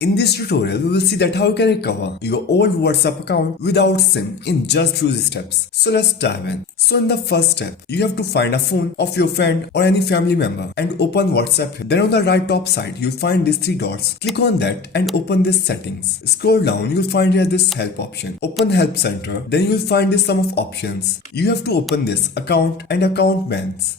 In this tutorial, we will see that how you can recover your old WhatsApp account without SIM in just few steps. So let's dive in. So in the first step, you have to find a phone of your friend or any family member and open WhatsApp. Then on the right top side, you'll find these three dots. Click on that and open this settings. Scroll down, you'll find here this help option. Open help center, then you'll find this sum of options. You have to open this account and account bans.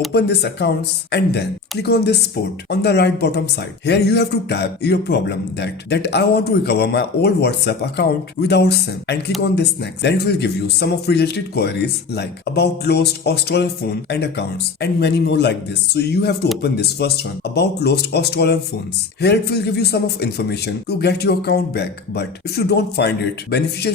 Open this accounts and then click on this support on the right bottom side. Here you have to type your problem that I want to recover my old WhatsApp account without SIM and click on this next. Then it will give you some of related queries like about lost or stolen phone and accounts and many more like this. So you have to open this first one about lost or stolen phones. Here it will give you some of information to get your account back, but if you don't find it beneficial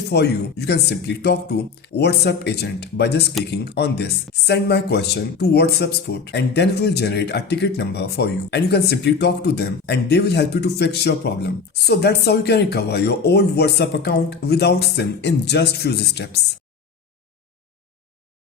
for you, you can simply talk to WhatsApp agent by just clicking on this send my question to WhatsApp support, and then it will generate a ticket number for you and you can simply talk to them and they will help you to fix your problem. So that's how you can recover your old WhatsApp account without SIM in just few steps.